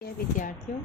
प्रिय विद्यार्थियों,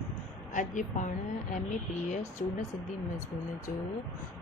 अॼु पाण MA प्रीवियस चूंड सिंधी मज़मून जो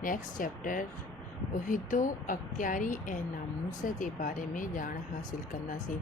नेक्स्ट चैप्टर उहिदो अख़्तियारी ऐं नामूस जे बारे में ॼाण हासिलु कंदासीं।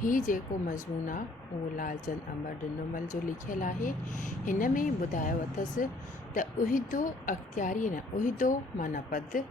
हीउ जेको मज़मून आहे उहो लालचंद अमर डिनोमल जो लिखियलु आहे। हिन में ॿुधायो अथसि त उहिदो अख़्तियारी न उहिदो माना पद,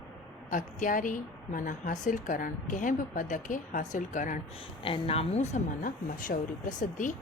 अख़्तियारी माना हासिलु करणु, कंहिं बि पद खे हासिलु करणु, ऐं नामूस माना मशहूरी प्रसिद्धि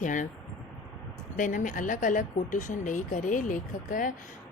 थियणु। त हिन में अलॻि अलॻि कोटेशन ॾेई करे लेखक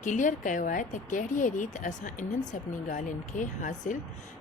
क्लियर कयो आहे त कहिड़ी रीति असां इन्हनि सभिनी ॻाल्हियुनि खे हासिलु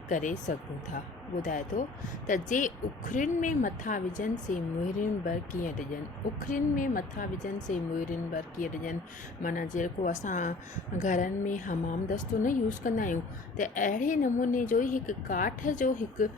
करे सघूं था। ॿुधाए थो त जे उखरियुनि में मथां विझनि से मुहिरियुनि बर कीअं ॾिजनि। उखरियुनि में मथां विझनि से मुहिरियुनि बर कीअं ॾिजनि माना जेको असां घरनि में हमाम दस्तो न यूज़ कंदा आहियूं त अहिड़े नमूने जो ई हिकु काठ जो हिकु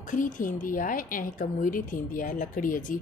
उखरी थींदी आहे ऐं हिकु मुहिरी थींदी आहे लकड़ीअ जी,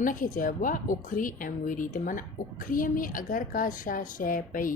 उनखे चइबो आहे उखरी ऐं मुहिरी। त माना उखरीअ में अगरि का शइ पई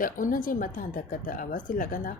त उन जे मथां धक त अवश्य लॻंदा।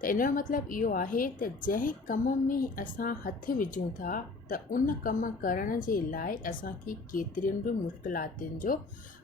त इन जो मतिलबु इहो आहे त जंहिं कम में असां हथु विझूं था त उन कमु करण जे लाइ असांखे केतिरियुनि बि मुश्किलातुनि जो,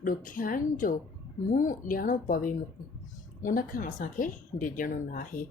ॾुखियाइनि जो मुंहुं ॾियणो पवे, उनखां असांखे डिॼणो न आहे।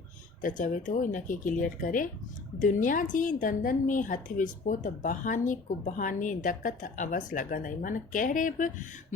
त चवे थो इनखे क्लियर करे, दुनिया जी धंधनि में हथु विझिबो त बहाने कुबहाने धक त अवसि लॻंदा ई। माना कहिड़े बि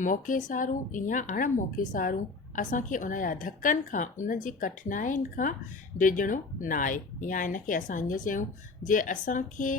मौक़े सारूं या अण मौक़े सारूं असांखे उन जा धकनि खां, उन जी कठिनाइयुनि खां डिॼणो न आहे। या इनखे असां ईअं चयूं, जे असांखे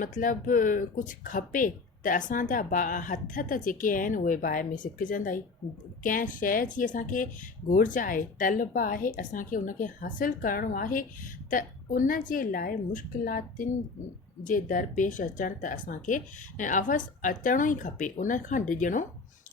मतिलबु कुझु खपे त असांजा हथ त जेके आहिनि उहे बाहि में सिकजंदा ई। कंहिं शइ जी असांखे घुर्ज आहे, तलब आहे, असांखे उनखे हासिलु करिणो आहे त उन जे लाइ मुश्किलातुनि जे दरपेश अचणु त असांखे अवसि अचणो ई खपे, उनखां डिॼणो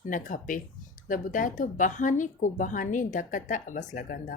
न खपे। त ॿुधाए थो बहाने कुबहाने धक त अवसि लॻंदा,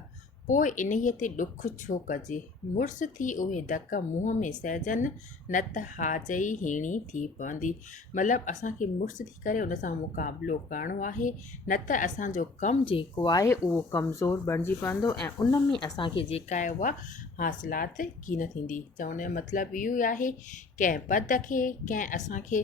पोइ इन्हीअ ते ॾुखु छो कजे, मुड़ुस थी उहे धक मुंहं में सहजनि, न त हाज ई हीणी थी पवंदी। मतिलबु असांखे मुड़ुस थी करे उन सां मुक़ाबिलो करिणो आहे, न त असांजो कमु जेको आहे उहो कमज़ोर बणिजी पवंदो ऐं उन में असांखे जेका आहे उहा हासिलात कीन थींदी। चवण जो मतिलबु इहो ई आहे, कंहिं पद खे, कंहिं असांखे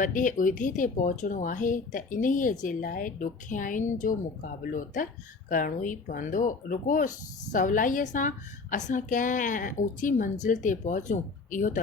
वॾे उहिदे ते पहुचणो आहे त इन्हीअ जे लाइ ॾुखियाइयुनि जो मुक़ाबिलो त करिणो ई पवंदो। रुॻो सवलाईअ सां असां कंहिं ऊची मंज़िल ते पहुचूं इहो त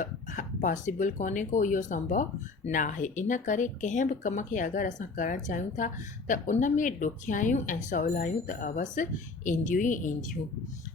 पॉसिबल कोन्हे को, इहो संभव न आहे। इन करे कंहिं बि कम खे अगरि असां करणु चाहियूं था त उन में ॾुखियाइयूं ऐं सवलाइयूं त अवसि ईंदियूं ई ईंदियूं।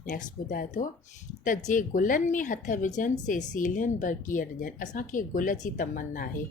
नेक्स्ट ॿुधाए थो त जे गुलनि में हथु विझनि से सीलियुनि बर कीअं ॾिजनि। असांखे गुल जी तमन्ना आहे,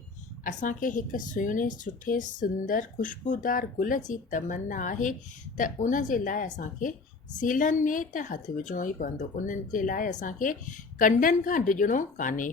असांखे हिकु सुहिणे सुठे सुंदर ख़ुशबूदार गुल जी तमन्ना आहे त उन जे लाइ असांखे सीलनि में त हथु विझणो ई पवंदो, उन्हनि जे लाइ असांखे कंडनि खां डिॼणो कान्हे।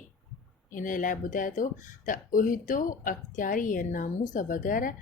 इन लाइ ॿुधाए थो त उहिदो अख़्तियारी ऐं नामूस वग़ैरह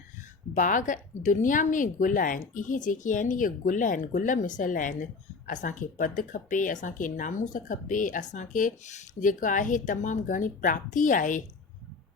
बाग़ दुनिया में गुल आहिनि। इहे जेके आहिनि इहे गुल आहिनि, गुल मिसल आहिनि। असांखे पद खपे, असांखे नामूस खपे, असांखे जेको आहे तमामु घणी प्राप्ति आहे,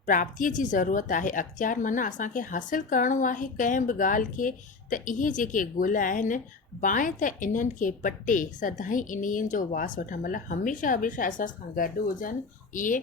प्राप्तीअ जी ज़रूरत आहे। अख़्तियार माना असांखे हासिलु करिणो आहे कंहिं बि ॻाल्हि खे, त इहे जेके गुल आहिनि बाहि त इन्हनि खे पटे सदाईं इन्हनि जो वास वठणु, मतिलबु हमेशह हमेशह असां सां गॾु हुजनि इहे,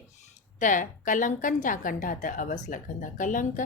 त कलंकनि जा कंडा त अवसि लॻंदा। कलंक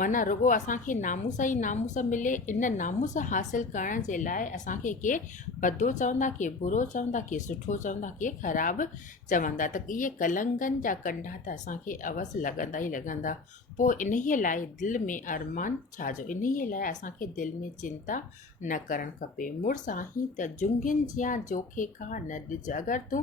माना रुॻो असांखे नामूस ई नामूस मिले। इन नामूस हासिलु करण जे लाइ असांखे के भदो चवंदा, के बुरो चवंदा, के सुठो चवंदा, के ख़राबु चवंदा, त इहे कलंकनि जा कंडा त असांखे अवसि लॻंदा ई लॻंदा। पोइ इन्हीअ लाइ दिलि में अरमान छाजो, इन्हीअ लाइ असांखे दिलि में चिंता न करणु खपे। मुड़ुसु आहीं त जुंगियुनि जियां जोखे खां न ॾिज। अगरि तूं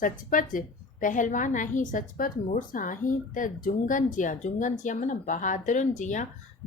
सचपच पहलवान आहीं, सचपच मुड़ुसु आहीं त जुंगनि जियां माना बहादुरनि जियां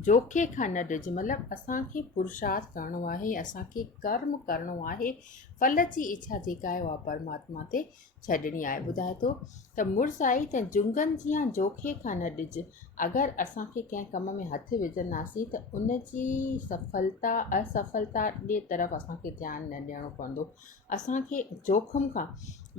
जोखे खां न ॾिज। मतिलबु असांखे पुरुषार्थ करिणो आहे, असांखे कर्म करिणो आहे, फल जी इच्छा जेका आहे उहा परमात्मा ते छॾणी आहे। ॿुधाए थो त मुड़ुसु आई त जुंगनि जियां जोखे खां न ॾिज। अगरि असांखे कंहिं कम में हथु विझंदासीं त उन जी सफलता असफलता जे तरफ़ असांखे ध्यानु न ॾियणो पवंदो। असांखे जोखिम खां,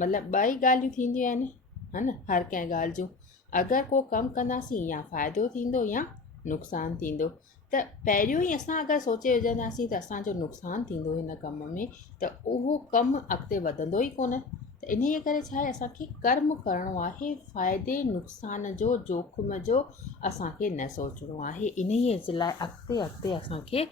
मतिलबु ॿई ॻाल्हियूं थींदियूं आहिनि, है न, हर कंहिं ॻाल्हि जूं। अगरि को कमु कंदासीं या फ़ाइदो थींदो या नुक़सानु थींदो। त पहिरियों ई असां अगरि सोचे विझंदासीं त असांजो नुक़सानु थींदो हिन कम में, त उहो कमु अॻिते वधंदो ई कोन। त इन्हीअ करे छा आहे, असांखे कर्म करिणो आहे, फ़ाइदे नुक़सान जो जोख़िम जो असांखे न सोचणो आहे। इन्हीअ जे लाइ अॻिते असांखे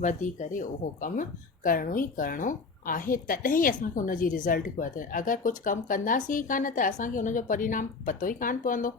वधी करे उहो कमु करिणो आहे, तॾहिं ई असांखे उनजी रिज़ल्ट पतो। अगरि कुझु कमु कंदासीं कान त असांखे उनजो परिणाम पतो ई कान पवंदो।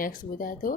नेक्स्ट ॿुधाए थो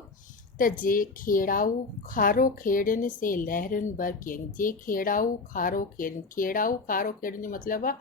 त जे खेड़ाऊ खारो खेड़नि से लहरुनि भर कियनि। जे खेड़ाऊ खारो खेड़नि, खेड़ाऊ खारो खेड़नि जो मतिलबु आहे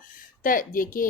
त जेके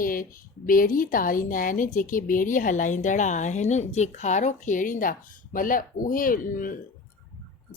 ॿेड़ी तारींदा आहिनि, जेके ॿेड़ी हलाईंदड़ आहिनि, जे खारो खेड़ींदा मतिलबु उहे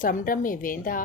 समुंड में वेंदा,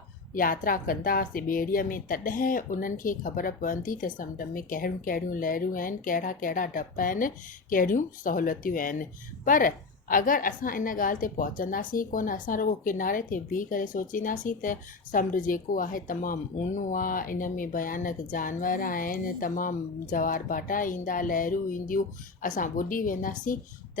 यात्रा कंदासीं ॿेड़ीअ में, तॾहिं उन्हनि खे ख़बर पवंदी त समुंड में कहिड़ियूं कहिड़ियूं लहरूं आहिनि, कहिड़ा कहिड़ा डप आहिनि, कहिड़ियूं सहूलियतूं आहिनि। पर अगरि असां इन ॻाल्हि ते पहुचंदासीं कोन, असां रुॻो किनारे ते बीह करे सोचींदासीं त समुंड जेको आहे तमामु ऊनो आहे, इन में भयानक जानवर आहिनि, तमामु जवार भाटा ईंदा, लहरूं ईंदियूं, असां ॿुॾी वेंदासीं, त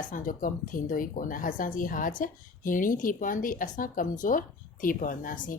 असांजो कमु थींदो ई कोन, असांजी हाज हीणी थी पवंदी, असां कमज़ोर थी पवंदासीं।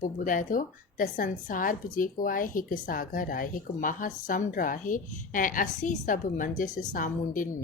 पोइ ॿुधाए थो त संसार बि जेको आहे हिकु सागर आहे, हिकु महासमुंड आहे, ऐं असीं सभु मंजिस सामूंडियुनि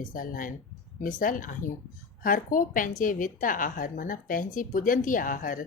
मिसल आहियूं। हर को पंहिंजे वित आहार, माना पंहिंजी पुॼंदी आहार,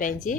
पंहिंजे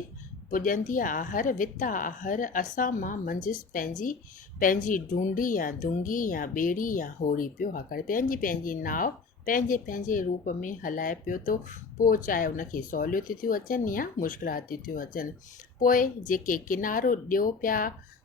पुॼंदी आहार वित आहार, असां मां मंजिस पंहिंजी ढूंढी या दुंगी या ॿेड़ी या होड़ी पियो हा करे, पंहिंजी नाव पंहिंजे रूप में हलाए पियो थो। पोइ चाहे उनखे सहूलियतूं थियूं अचनि या मुश्किलातूं थियूं अचनि। पोइ जेके किनारो ॾियो पिया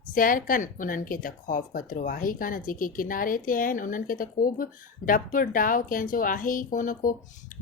सैर कनि, उन्हनि खे त ख़ौफ़ ख़तरो आहे ई कान। जेके किनारे ते आहिनि उन्हनि खे त को बि डपु डाव कंहिंजो आहे ई कोन को।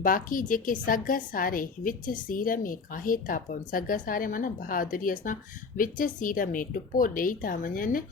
बाक़ी जेके सग सारे विच सीर में काहे था पवनि, सग सारे माना बहादुरीअ सां विच सीर में टुपो ॾेई था वञनि,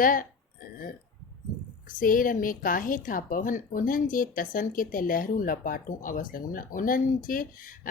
त सेर में काहे था पवनि, उन्हनि जे तसनि खे त लहरूं लपाटूं अवसि लॻूं। माना उन्हनि जे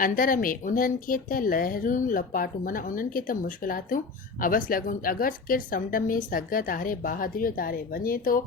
अंदर में उन्हनि खे त लहरूं लपाटूं, माना उन्हनि खे त मुश्किलातूं अवसि लॻूं। अगरि केरु समुंड में सग धारे बहादुरीअ धारे वञे थो,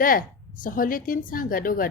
त सहूलियतुनि सां गॾोगॾु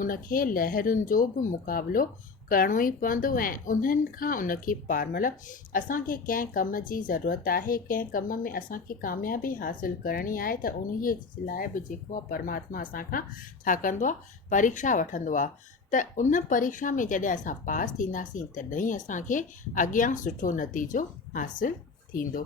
उनखे लहरुनि जो बि मुक़ाबिलो करिणो ई पवंदो, ऐं उन्हनि खां उनखे पार, मतिलबु असांखे कंहिं कम जी ज़रूरत आहे, कंहिं कम में असांखे कामयाबी हासिलु करणी आहे, त उन्हीअ जे लाइ बि जेको आहे परमात्मा असांखां छा कंदो आहे, परीक्षा वठंदो आहे। त उन परीक्षा में जॾहिं असां पास थींदासीं, तॾहिं असांखे अॻियां सुठो नतीजो हासिलु थींदो।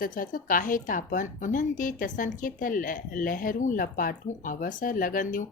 त छा त काहे था पवनि, उन्हनि जे तसनि खे त लहरूं लपाटूं अवसर लॻंदियूं।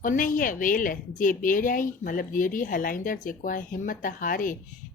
उन ई वेल जे ॿेड़ियाई मतिलबु ॿेड़ी हलाईंदड़ जेको आहे हिमत हारे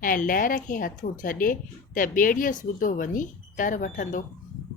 ऐं लहर खे हथो छॾे, त ॿेड़ीअ सूधो वञी तर वठंदो।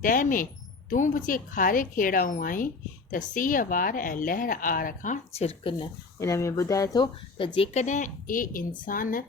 तंहिंमें तूं बि जे खारे खेड़ाऊं आहीं, त सीउ वार ऐं लहर आर खां छिरकनि। इन में ॿुधाए थो त जेकॾहिं ए इंसान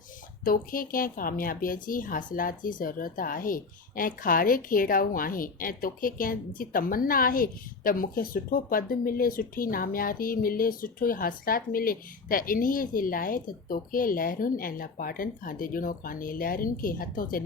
तोखे कंहिं कामयाबीअ जी हासिलात जी ज़रूरत आहे, ऐं खारे खेड़ाऊं आहीं, ऐं तोखे कंहिंजी तमना आहे त मूंखे सुठो पद मिले, सुठी नामयाबी मिले, सुठो हासिलात मिले, त इन्हीअ जे लाइ त तोखे लहरुनि ऐं लपाटनि खां डिॼणो कान्हे। लहरुनि खे हथो छॾे,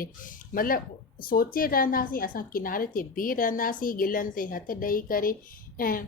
मतिलबु सोचे रहंदासीं, असां किनारे ते बीह रहंदासीं गिलनि ते हथु ॾेई करे, ऐं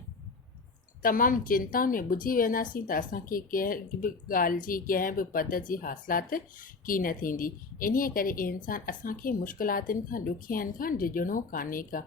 तमामु चिंताउनि में बुझी वेंदासीं, त असांखे कंहिं बि ॻाल्हि जी, कंहिं बि पद जी हासिलात की न थींदी। इन्हीअ करे इंसानु असांखे मुश्किलातुनि खां, ॾुखियाईनि खां डिॼणो कान्हे का।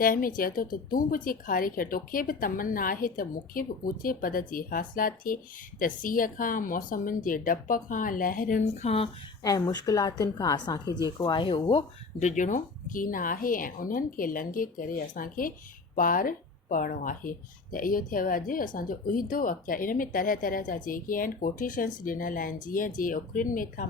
तंहिंमें चए थो त तूं बि जे खारे खे, तोखे बि तमना आहे त मूंखे बि ऊचे पद जी हासिलात थिए, त सीउ खां, मौसमनि जे डप खां, लहरुनि खां ऐं मुश्किलातुनि खां असांखे जेको आहे उहो डिॼणो की न आहे, ऐं उन्हनि खे लंघे करे असांखे पार पवणो आहे। त इहो थियव अॼु असांजो उहिदो अख्तियार। इन में तरह तरह जा जेके आहिनि कोटेशन्स ॾिनल आहिनि, जीअं जे उखरियुनि में था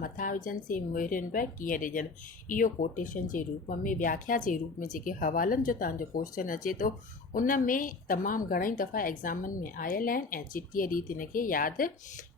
मथां विझनि से मुहिरियुनि पर कीअं ॾिजनि। इहो कोटेशन जे रूप में, व्याख्या जे रूप में जेके हवालनि जो तव्हांजो क्वेश्चन अचे थो, उन में तमामु घणई दफ़ा एग्ज़ामनि में आयल आहिनि, ऐं चिटीअ ॾींहुं तिन खे यादि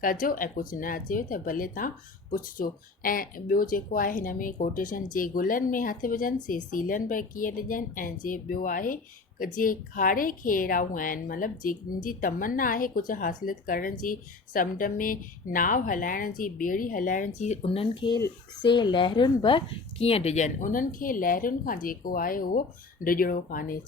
कजो, ऐं कुझु न अचेव त भले तव्हां पुछिजो। ऐं ॿियो जेको आहे हिन में कोटेशन, जे गुलनि में हथु विझनि से सीलनि पर कीअं ॾिजनि, ऐं जे ॿियो आहे जे खाड़े खेड़ाऊं आहिनि, मतिलबु जंहिंजी तमना आहे कुझु हासिल करण जी, समुंड में नाव हलाइण जी, ॿेड़ी हलाइण जी, उन्हनि खे से लहरुनि बि कीअं डिॼनि, उन्हनि खे लहरुनि खां जेको आहे उहो डिॼणो कान्हे।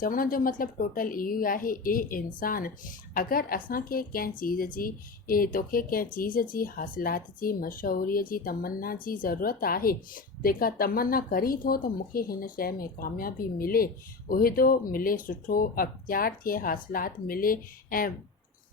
चवण जो मतिलबु टोटल इहो ई आहे, ए इंसान, अगरि असांखे कंहिं चीज़ जी, तोखे कंहिं चीज़ जी हासिलात जी, मशहूरीअ जी, तमना जी ज़रूरत आहे, जेका तमना करी थो त मूंखे हिन शइ में कामयाबी मिले, उहिदो मिले, सुठो अख़्तियार थिए, हासिलात मिले, ऐं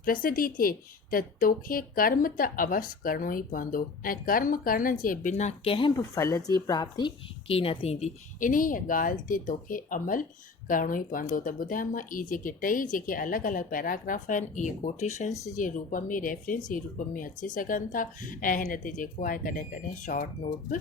प्रसिद्धि थिए त तोखे कर्म त अवश्य करिणो ई पवंदो ऐं कर्म करण जे बिना कंहिं बि फल जी प्राप्ति की न थींदी। इन ई ॻाल्हि ते तोखे अमल करिणो ई पवंदो। त ॿुधायो मां इहे जेके टई जेके अलॻि अलॻि पैराग्राफ आहिनि इहे कोटेशन्स जे रूप में रेफरेंस जे रूप में अची सघनि था ऐं हिन ते जेको आहे कॾहिं कॾहिं शॉर्ट नोट बि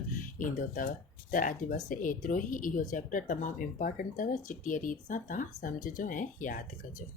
ईंदो अथव। त अॼु बसि एतिरो ई। इहो चैप्टर तमामु इम्पॉर्टेंट अथव। चिटीअ रीत सां तव्हां सम्झिजो ऐं यादि कजो।